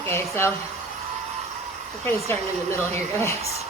Okay, so we're kind of starting in the middle here, guys.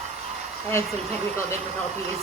I had some technical difficulties.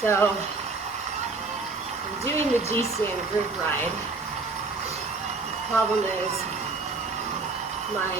So I'm doing the GCN Group Ride. The problem is my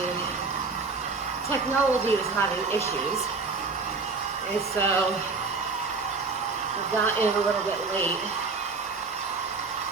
technology was having issues. And so I've got in a little bit late.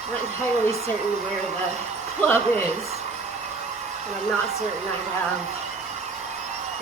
I'm not entirely certain where the club is. And I'm not certain I have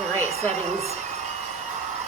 the right settings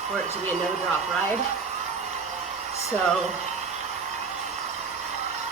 for it to be a no-drop ride. So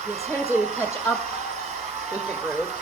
I'm attempting to catch up with the group.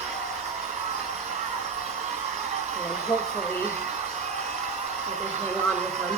And hopefully I can hang on with them.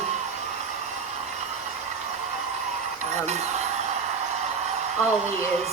Olie is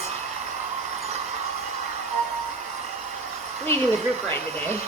leading the group ride today,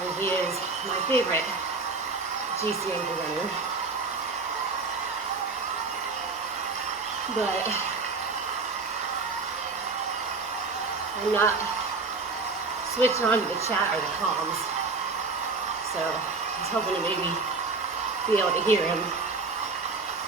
and he is my favorite GCN presenter. But I'm not switched on to the chat or the comms, so I was hoping to maybe be able to hear him.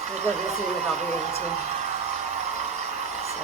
It doesn't seem like I'll be able to. So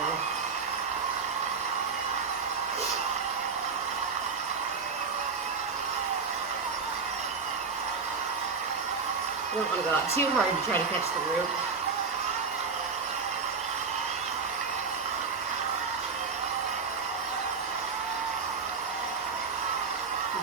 I don't want to go out too hard to try to catch the group.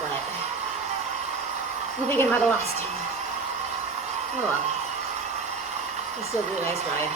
But I think I might have lost him. Oh well. It'll still be a nice ride.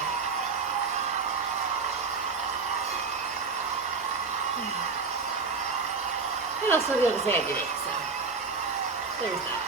And I'll still be able to say I did it, so there's that.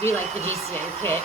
Be like the GCN kit.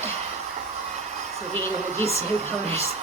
So being in the GCN colors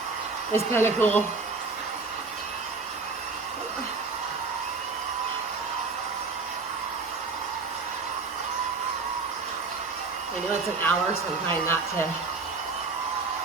is kind of cool. I know it's an hour, so I'm trying not to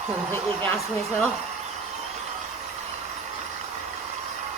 completely gas myself.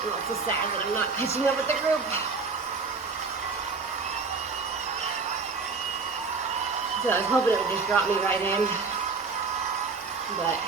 I'm also sad that I'm not catching up with the group. So I was hoping it would just drop me right in, but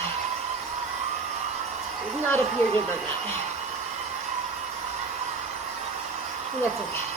it does not appear to have done that. And that's okay.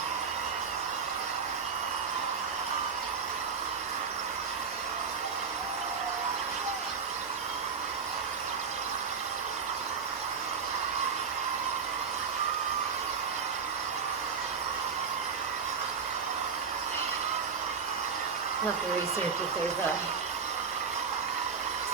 I'll have to research if there's a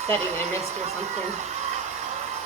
setting I missed or something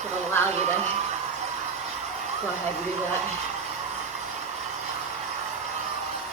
that'll allow you to go ahead and do that.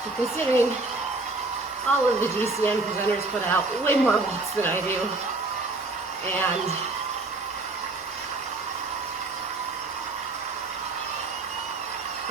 But considering all of the GCN presenters put out way more watts than I do, and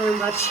are much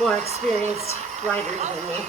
more experienced riders than me,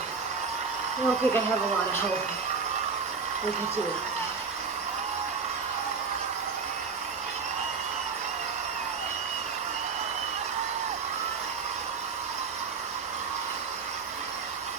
I don't think I have a lot of hope in catching up.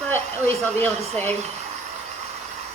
But at least I'll be able to say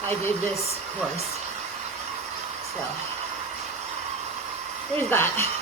I did this course. So there's that.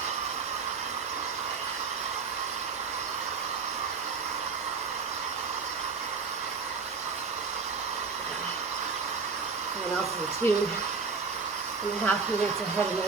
And also 2.5 minutes ahead of me.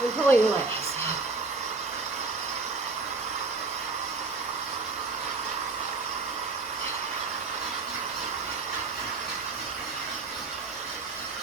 I'm pulling away, so.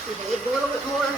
See if I get a little bit more.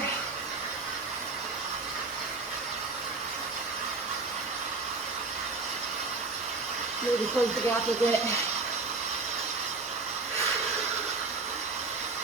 Maybe close the gap a bit.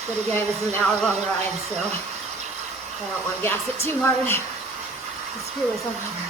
But again, this is an hour-long ride, so I don't want to gas it too hard to screw myself over.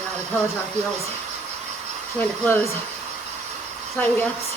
Yeah, the Peloton feels trying to close time gaps.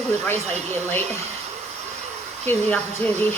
The bright side of being late gives me the opportunity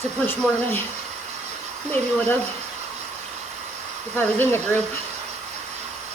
to push more than I maybe would have if I was in the group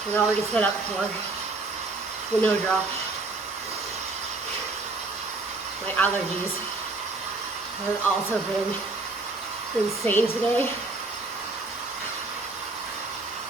and already set up for the no drop. My allergies have also been insane today,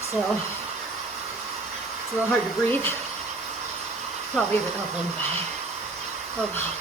so it's a little hard to breathe. Probably isn't helping, but oh well.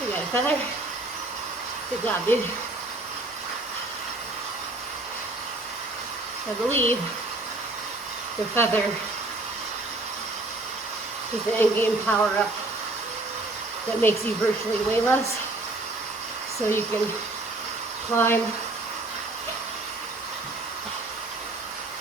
You got a feather? Good job, dude. I believe the feather is the end game power up that makes you virtually weigh less, so you can climb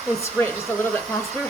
and sprint just a little bit faster.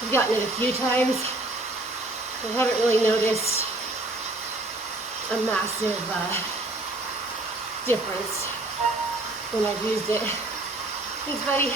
I've gotten it a few times. I haven't really noticed a massive difference when I've used it. Thanks, buddy.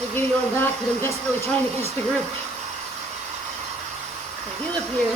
I give you one back, but I'm desperately trying to catch the group. I do appear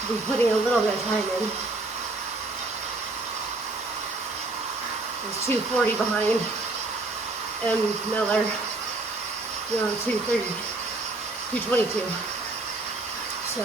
to be putting a little bit of time in. There's 240 behind M. Miller. They're on 230, 222. So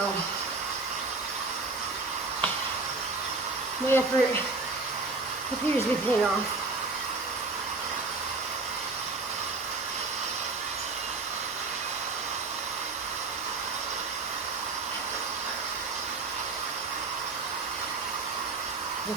my effort appears to be paying off.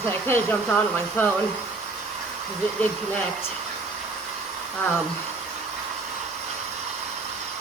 I could have jumped onto my phone because it did connect.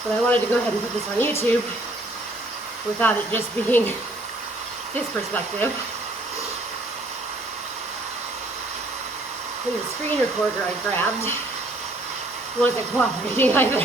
But I wanted to go ahead and put this on YouTube without it just being this perspective. And the screen recorder I grabbed wasn't cooperating either.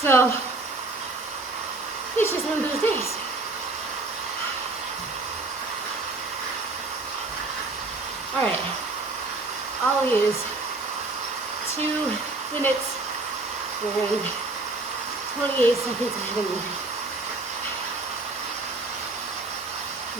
So it's just one of those days. All right, Olie is 2 minutes and 28 seconds ahead of me.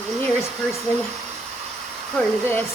The nearest person, according to this,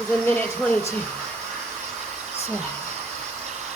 is 1:22. So,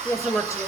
we have some work to do.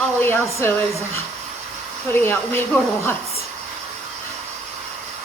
Olie also is putting out way more watts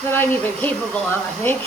than I'm even capable of, I think,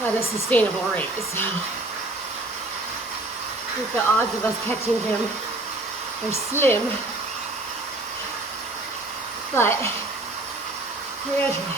at a sustainable rate. So, I think the odds of us catching him are slim, but we're gonna try.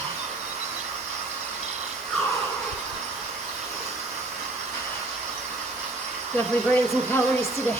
Definitely burning some calories today.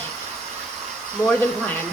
More than planned.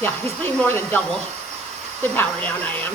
Yeah, he's putting more than double the power down I am.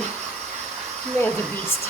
Man's a beast.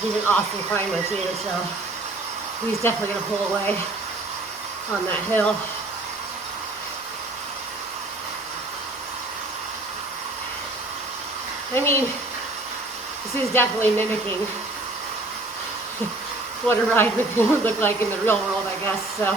He's an awesome climber too, so he's definitely gonna pull away on that hill. I mean, this is definitely mimicking what a ride would look like in the real world, I guess, so.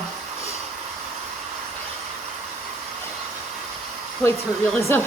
Points for realism.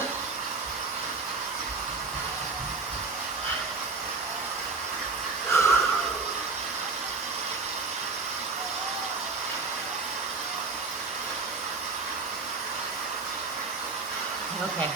Okay,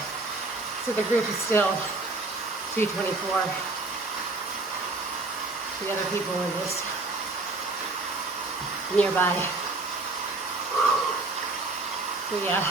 so the group is still 224. The other people are just nearby. So yeah,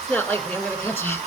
it's not likely I'm gonna catch up.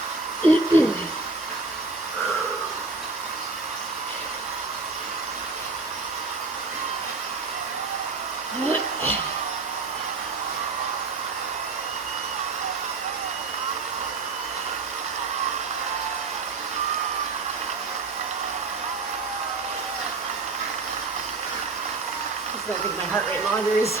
I don't think my heart rate monitor is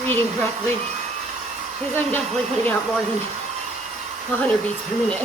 reading correctly, because I'm definitely putting out more than 100 beats per minute.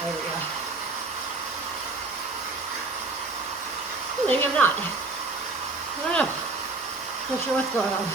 There we go. Maybe I'm not. I don't know. Not sure what's going on.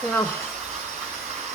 Now, I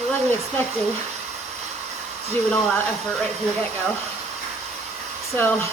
wasn't expecting to do an all-out effort right from the get-go. So,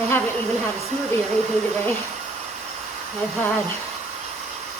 I haven't even had a smoothie or anything today. I've had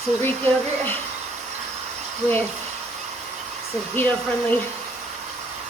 some Greek yogurt with some keto-friendly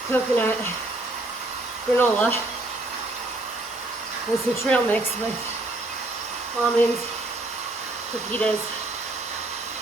coconut granola and some trail mix with almonds, pepitas,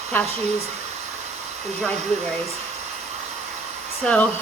cashews, and dried blueberries. So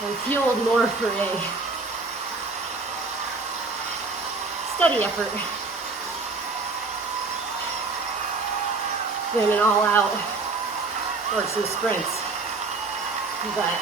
I'm fueled more for a steady effort than an all-out or some sprints. But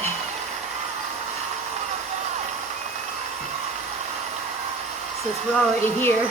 since we're already here,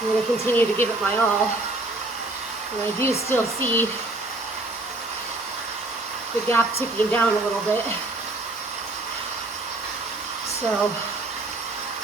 I'm going to continue to give it my all. And I do still see the gap ticking down a little bit. So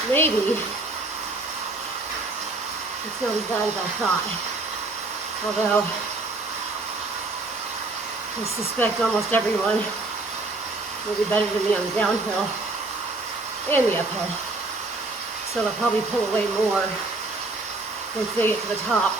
maybe it's not as bad as I thought. Although I suspect almost everyone will be better than me on the downhill and the uphill. So they'll probably pull away more once they get to the top.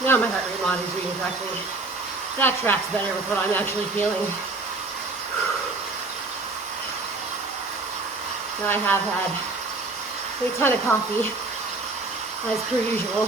Now my heart rate monitor is reading correctly. That tracks better with what I'm actually feeling. Now I have had a ton of coffee, as per usual.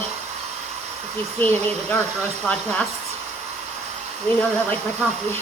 If you've seen any of the Dark Roast podcasts, you know that I like my coffee.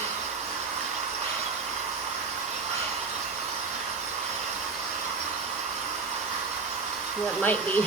That might be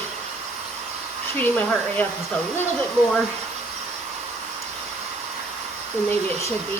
shooting my heart rate up just a little bit more than maybe it should be.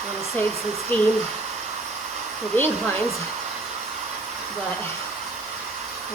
I want to save some steam for the inclines, but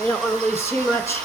I don't want to lose too much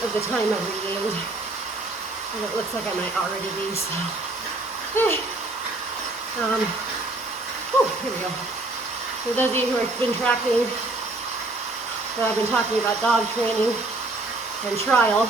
of the time I've regained, and it looks like I might already be, so. Here we go. For those of you who have been tracking that I've been talking about dog training and trial,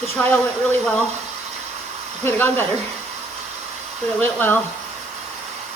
the trial went really well. It could have gone better, but it went well,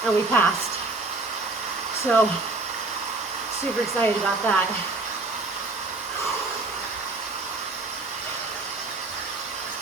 and we passed. So, super excited about that.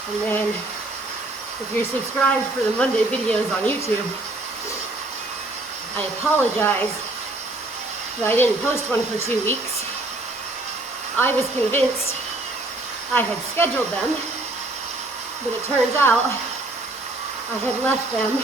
And then, if you're subscribed for the Monday videos on YouTube, I apologize that I didn't post one for 2 weeks. I was convinced I had scheduled them, but it turns out I had left them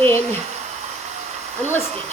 in unlisted.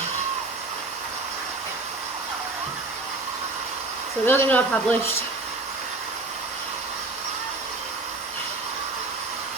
So those are not published.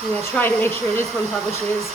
I'm going to try to make sure this one publishes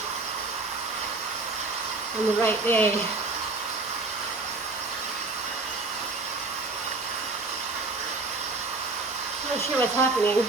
on the right day. Not sure what's happening,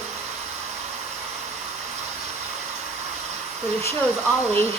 but it shows Olie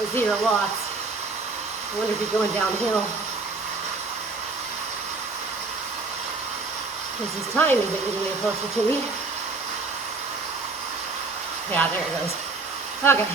at 0 watts. I wonder if he's going downhill, because his time isn't getting any closer to me. Yeah, there it goes. Okay.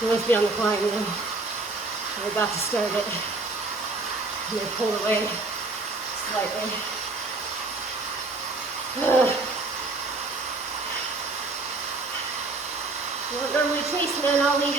He must be on the climb now. We're about to start it. I'm going to pull away slightly. You don't normally chase men, Olie.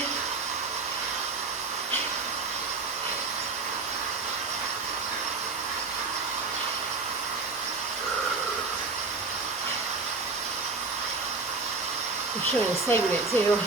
I'm showing a segment too.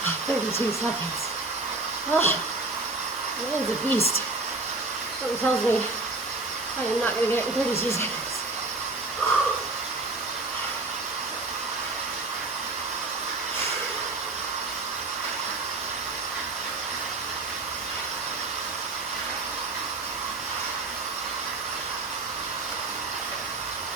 32 seconds. Oh, man's a beast. Something tells me I am not going to get it in 32 seconds.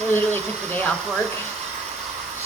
I literally took the day off work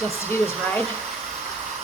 just to do this ride.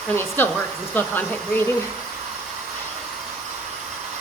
I mean, it still works. I'm still content creating.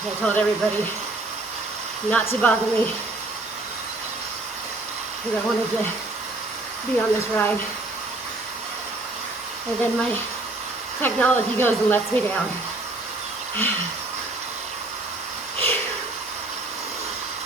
I told everybody not to bother me because I wanted to be on this ride. And then my technology goes and lets me down.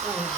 Oh.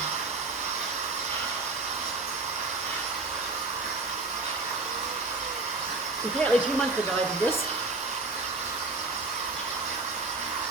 Apparently 2 months ago I did this.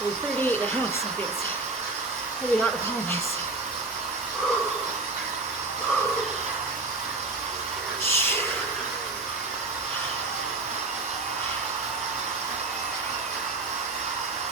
In 38.5 seconds. I do not recall this.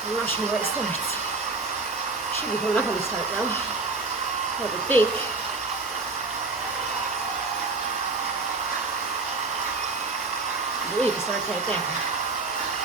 I'm not sure where it starts. Should be coming up on the start though. I would think. I believe it starts right there.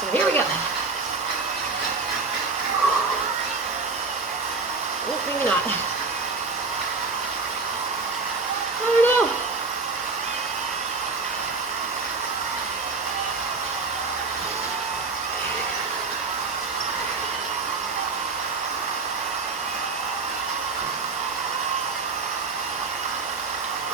So here we go. Oh, maybe not.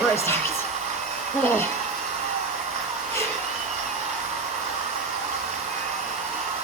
Here's where it starts.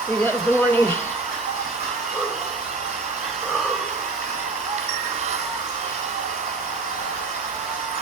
Maybe that was the warning.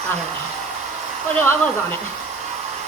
I don't know. Oh no, I was on it.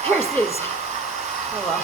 Curses. Oh well.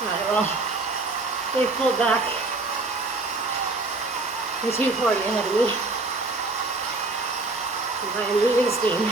Alright, well, they've pulled back the 240 ahead of me. And I am losing steam.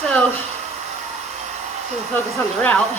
So, I'm going to focus on the route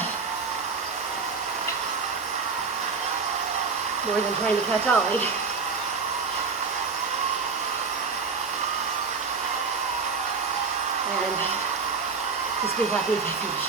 more than trying to catch Olie. And just be happy if I finish.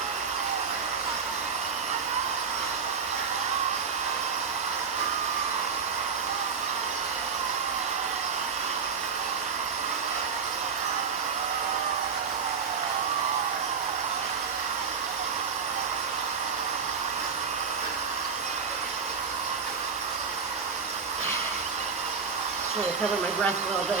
Trying to cover my breath a little bit.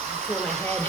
I feel my head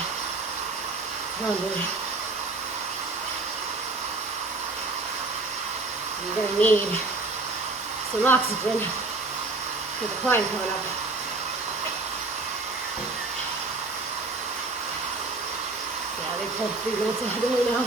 pounding. I'm gonna need some oxygen for the climb coming up. Yeah, they pulled 3 minutes ahead of me now.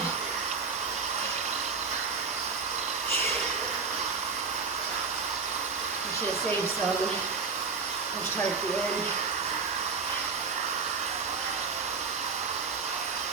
Should have saved some. I was trying to do it.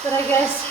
But I guess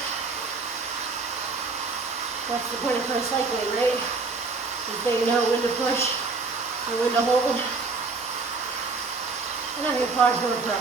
that's the point of pro cycling, right? Is they know when to push and when to hold. And I think far from a pro.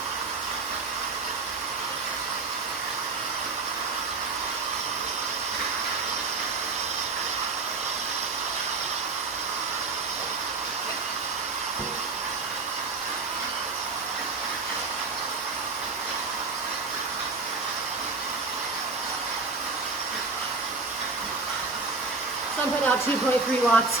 So I'm putting out 2.3 watts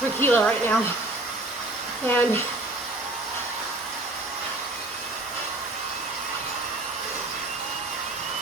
per kilo right now. And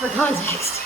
for context,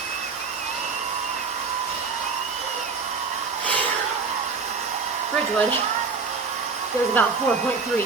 Bridgewood goes about 4.3.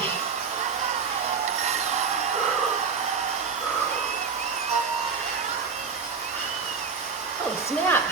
Oh snap!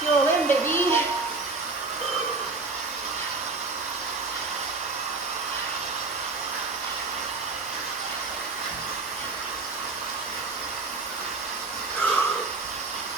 You'll win, baby.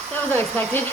That was unexpected.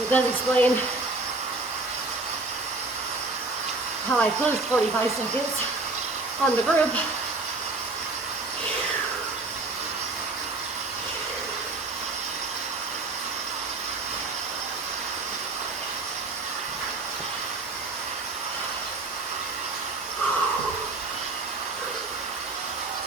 It does explain how I closed 45 seconds on the group.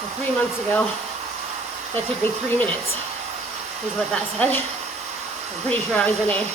Well, 3 months ago, that took me 3 minutes, is what that said. I'm pretty sure I was in a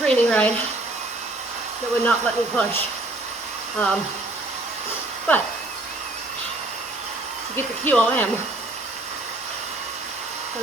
training ride that would not let me push. But to get the QOM, and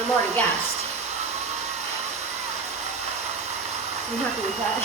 I'm already gassed. I'm happy with that.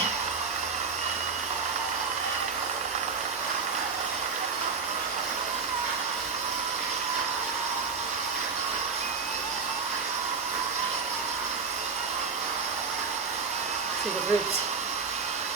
See the group's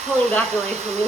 pulling back away from me,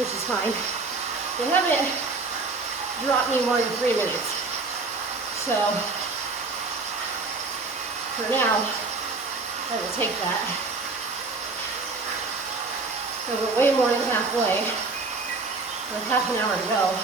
which is fine. They haven't dropped me more than 3 minutes. So for now, I will take that. So we're way more than halfway, with half an hour to go.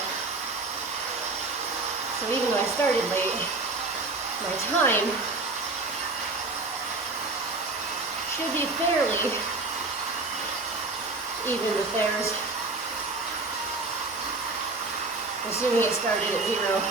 So even though I started late, my time should be fairly even with theirs. Assuming it started at 0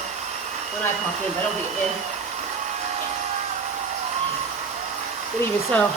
when I popped in, but I don't think it did. But even so,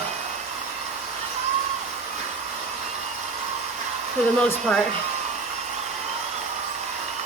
for the most part,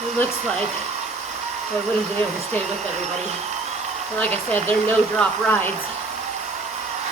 it looks like I wouldn't be able to stay with everybody. And like I said, they're no drop rides.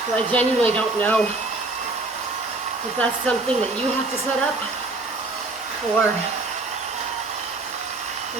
So I genuinely don't know if that's something that you have to set up, or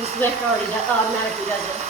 if Zwift already automatically does it.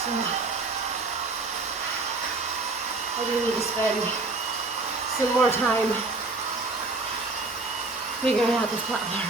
So I do need to spend some more time figuring out this platform.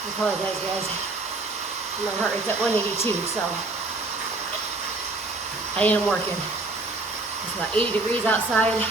I apologize, guys. My heart rate's at 182, so I am working. It's about 80 degrees outside.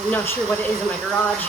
I'm not sure what it is in my garage.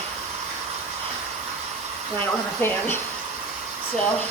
And I don't have a fan. So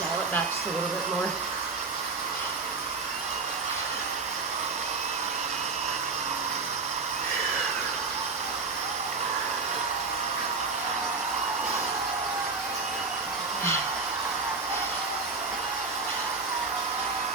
dial it back just a little bit more.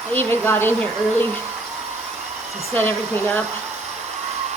I even got in here early to set everything up.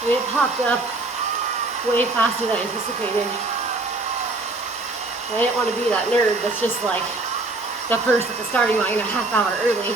And it popped up way faster than I anticipated. And I didn't want to be that nerd that's just like the first at the starting line a half hour early.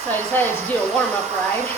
So I decided to do a warm-up ride.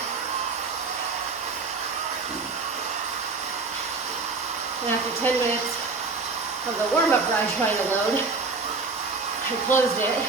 And after 10 minutes of the warm-up ride trying to load, I closed it.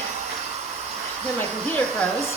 Then my computer froze.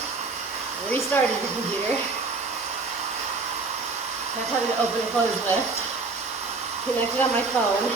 I restarted the computer. Kept having to open and close Zwift. Connected on my phone.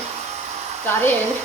Got in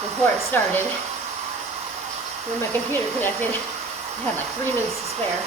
before it started. When my computer connected, I had like 3 minutes to spare.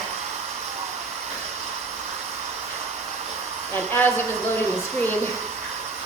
And as it was loading the screen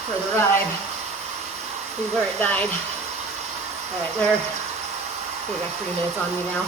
for the ride, is where it died. All right, there. We got 3 minutes on me now.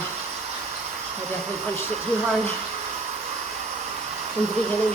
I definitely punched it too hard in the beginning.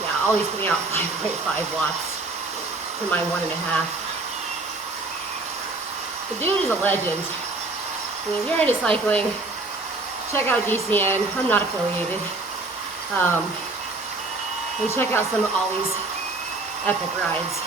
Yeah, Ollie's putting out 5.5 watts to my 1.5. The dude is a legend. I mean, if you're into cycling, check out GCN. I'm not affiliated. And check out some of Ollie's epic rides.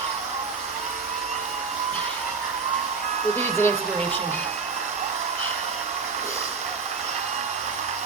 The dude's an inspiration.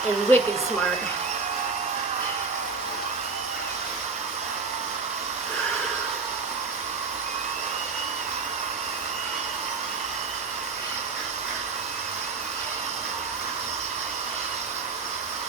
And wicked smart.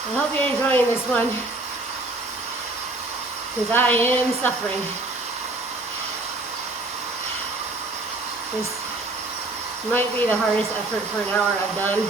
I hope you're enjoying this one, because I am suffering. This might be the hardest effort for an hour I've done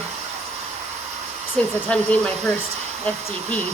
since attempting my first FTP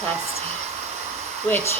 test, which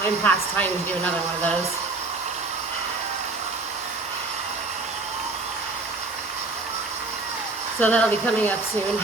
I'm past time to do another one of those. So that'll be coming up soon.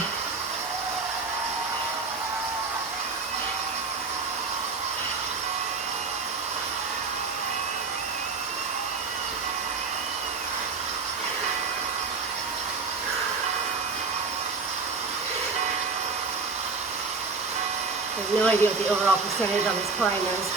I have no idea what the overall percentage on this climb is,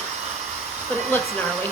but it looks gnarly.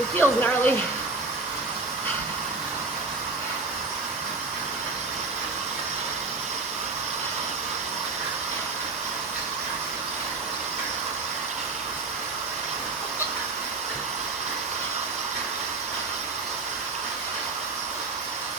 It feels gnarly.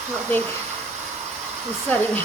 I don't think I'm setting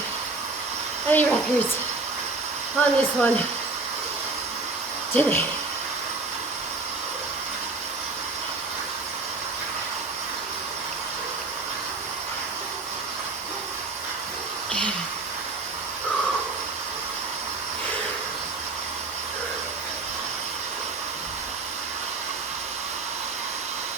any records on this one today.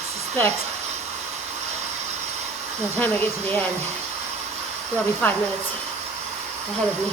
I suspect by the time I get to the end, there'll be 5 minutes ahead of me.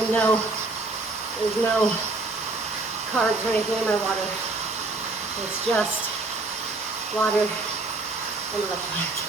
And no, there's no carbs or anything in my water. It's just water and electrolytes.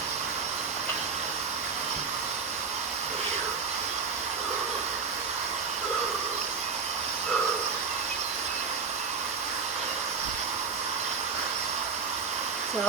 So,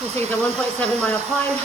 let's take the 1.7 mile climb,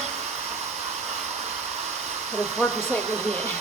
but a 4% gradient.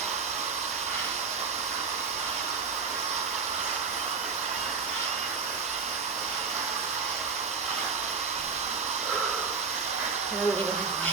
And I'm ready to go halfway.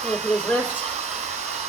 And if you Zwift,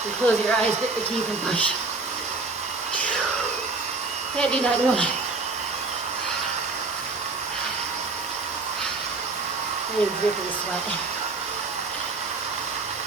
you close your eyes, bit the teeth, and push. Can't do that, no. I am dripping sweat,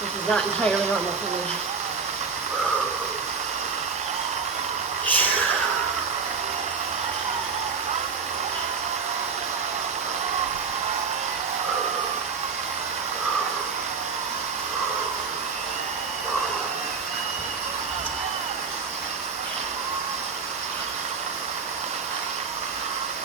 which is not entirely normal for me.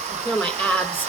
I feel my abs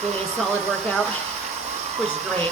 doing a solid workout, which is great.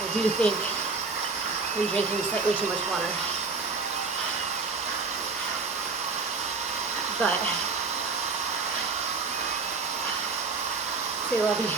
I do think I'm drinking slightly too much water, but say love you.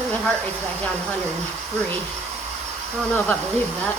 And my heart rate's back down to 103. I don't know if I believe that.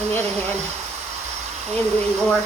On the other hand, I am doing more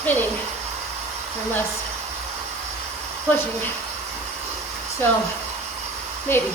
spinning and less pushing. So maybe.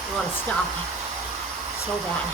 I want to stop so bad.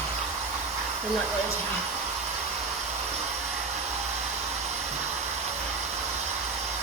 I'm not going to.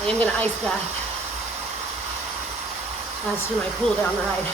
I am going to ice bath after my cool down ride.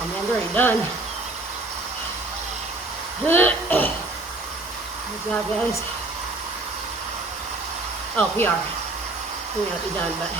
I'm already done. Good job, guys. Oh, PR. We may not be done, but.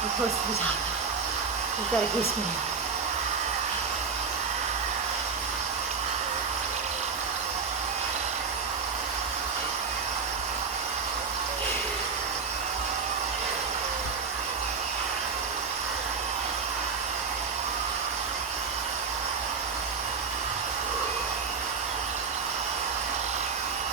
I'm close to the top. I've got to keep spinning.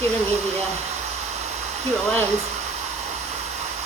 Giving me the QOMs,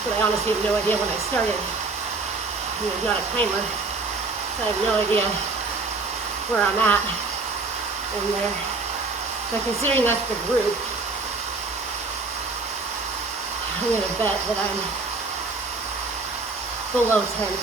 but I honestly have no idea when I started. And there's not a timer, so I have no idea where I'm at in there. But considering that's the group, I'm gonna bet that I'm below 10.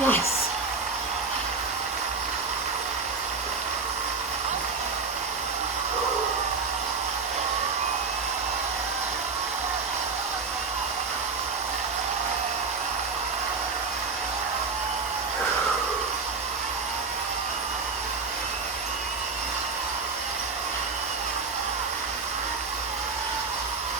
Yes.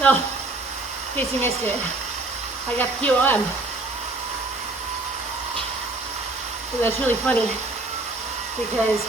So, in case you missed it, I got QOM. And that's really funny because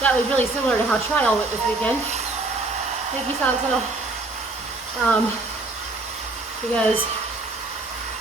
that was really similar to how trial went this weekend. Thank you, Santo. Because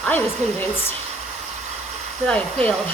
I was convinced that I had failed.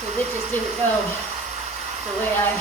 Because it just didn't go the way I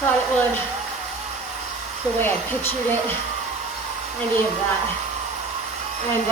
thought it would, the way I pictured it, any of that. And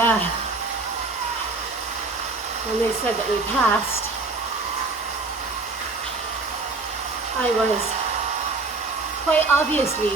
when they said that we passed, I was quite obviously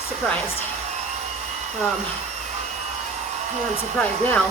surprised. And I'm surprised now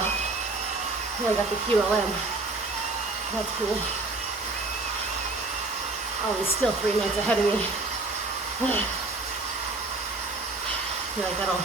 that I got the QLM. That's cool. Ollie's still 3 minutes ahead of me. I feel like that'll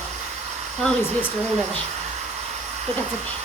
always be a story of it. But that's okay.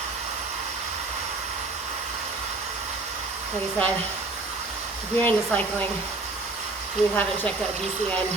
Like I said, if you're into cycling and you haven't checked out GCN,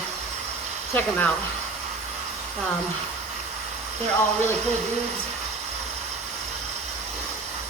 check them out. They're all really cool dudes,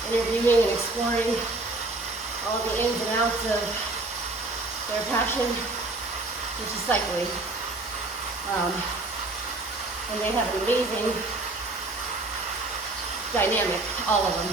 interviewing and exploring all the ins and outs of their passion, which is cycling. And they have an amazing dynamic, all of them.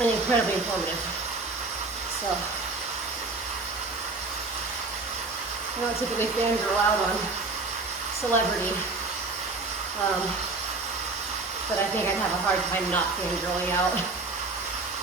And incredibly informative. So, I don't typically fangirl out on celebrity, but I think I'd have a hard time not fangirling out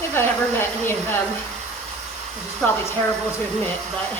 if I ever met any of them, which is probably terrible to admit, but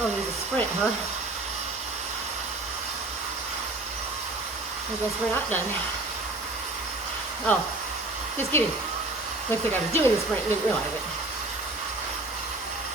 oh, there's a sprint, huh? I guess we're not done. Oh, just kidding. Looks like I was doing the sprint and didn't realize it.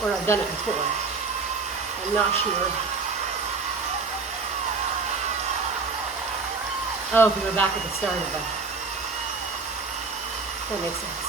Or I've done it before. I'm not sure. Oh, because we're back at the start of it. That makes sense.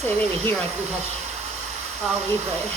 So maybe here I can catch Olie, but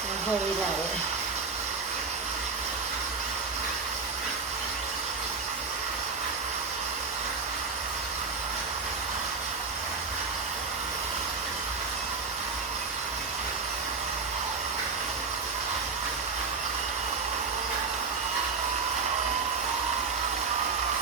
I highly doubt it.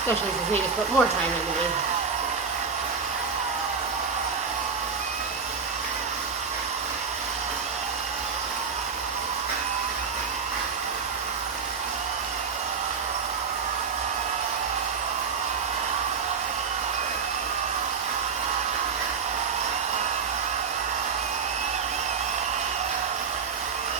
Especially since he just put more time into me.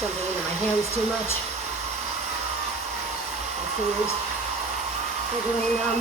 Jumping into my hands too much. My fingers are going numb.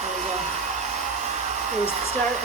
There we go. Here's the start.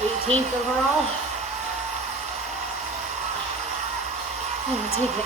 18th overall. And we'll take it.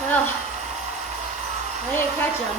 Well, I didn't catch them.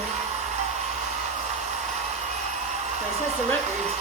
I set some records.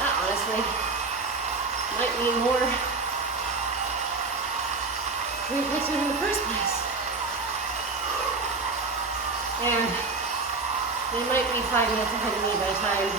That honestly might mean more repetition in the first place. And they might be 5 minutes ahead of me by the time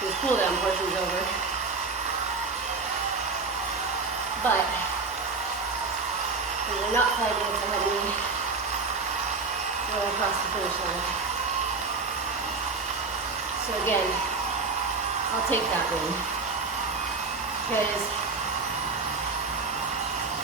this cool down portion is over. But when they're not 5 minutes ahead of me, we're across the finish line. So again, I'll take that win. Because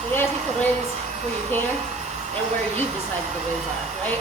you gotta take the wins where you can and where you decided the wins are, right?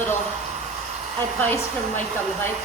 Little advice from Mike on the bike.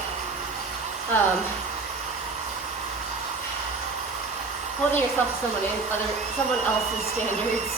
Holding yourself to someone else's standards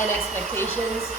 and expectations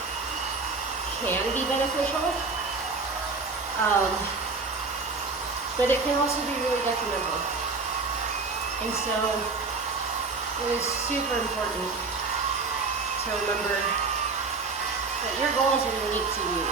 can be beneficial, but it can also be really detrimental. And so it is super important to remember that your goals are unique to you.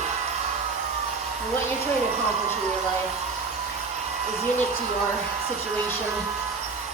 And what you're trying to accomplish in your life is unique to your situation,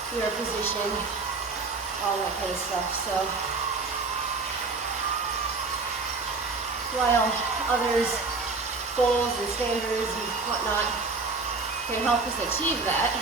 your position, all that kind of stuff. So while others' goals and standards and whatnot can help us achieve that,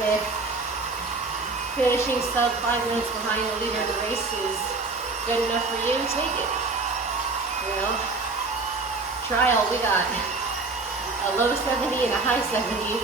if finishing sub 5 minutes behind the leader of the race is good enough for you, take it. You know, trial, we got a low 70 and a high 70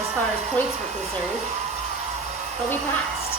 as far as points were concerned, but we passed.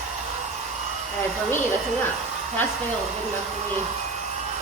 And for me, that's enough. Pass-fail is good enough for me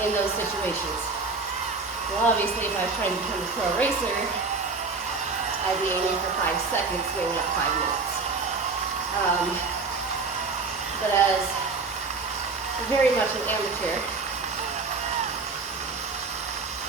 in those situations. Well, obviously, if I was trying to become a pro racer, I'd be aiming for 5 seconds, maybe not 5 minutes. But as very much an amateur,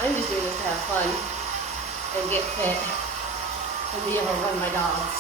I'm just doing this to have fun and get fit and be able to run my dogs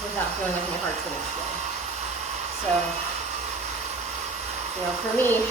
without feeling like my heart's gonna explode. So, you know, for me,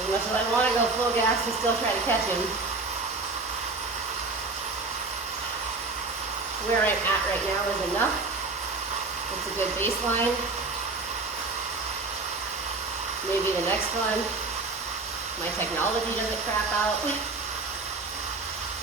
as much as I want to go full gas and still try to catch him, where I'm at right now is enough. It's a good baseline. Maybe the next one, my technology doesn't crap out,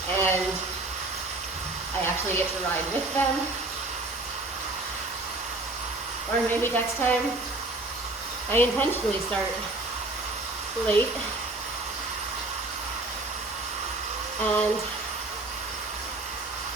and I actually get to ride with them. Or maybe next time, I intentionally start late and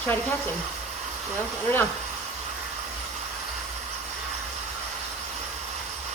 try to catch him. You know, I don't know.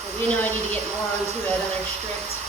But you know I need to get more onto another strict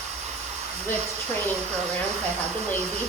Zwift training program because I have been lazy.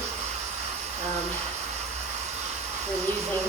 Been using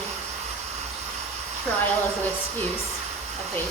trial as an excuse, I think.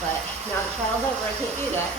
But now the trial's over, I can't do that.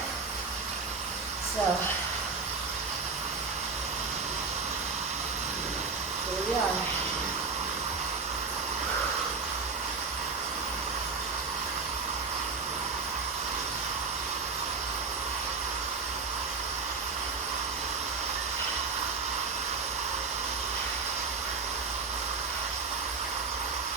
So, here we are.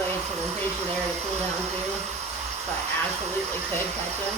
Implementation there to cool down too, so I absolutely could catch him.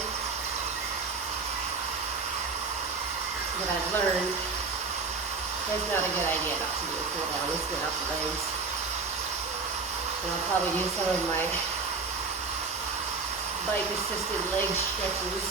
But I've learned it's not a good idea not to do a cool down, let's get out the legs. And I'll probably do some of my bike assisted leg stretches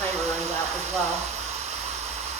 timer runs out as well,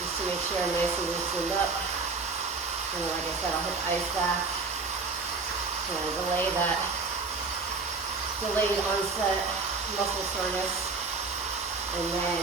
just to make sure I'm nice and loosened up. And then, like I said, I'll hit the ice bath and delay that delayed onset muscle soreness, and then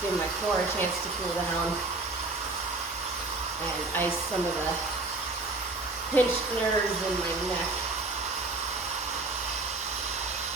give my core a chance to cool down and ice some of the pinched nerves in my neck.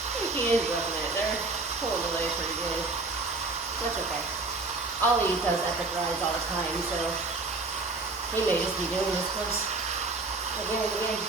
I think he is roughing it. They're pulling away pretty good. That's okay. Olie does epic rides all the time, so he may just be doing this course again and again.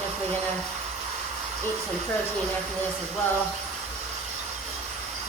Definitely gonna eat some protein after this as well.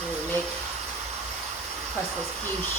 I'm gonna make crustless quiche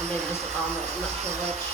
and maybe just an omelet, I'm not sure which.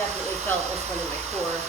Definitely felt this one in my core.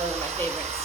One of my favorites.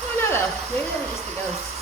I don't know though, maybe I'm just a ghost.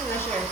I'm not sure.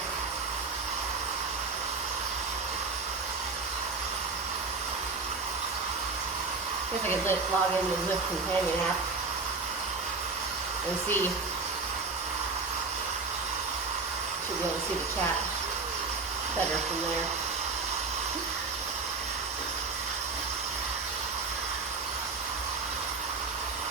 Guess I could log into the Zwift companion app and see. Should be able to see the chat better from there.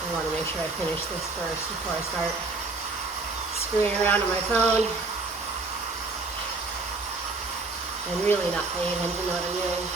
I want to make sure I finish this first before I start screwing around on my phone and really not paying attention to what I'm doing.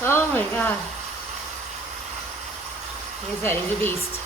Oh my God. Like I said, he's a beast.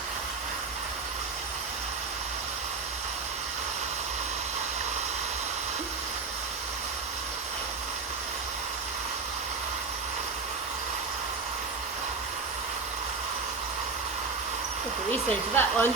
Have to research that one.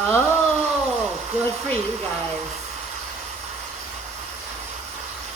Oh, good for you guys.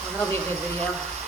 Well, that'll be a good video.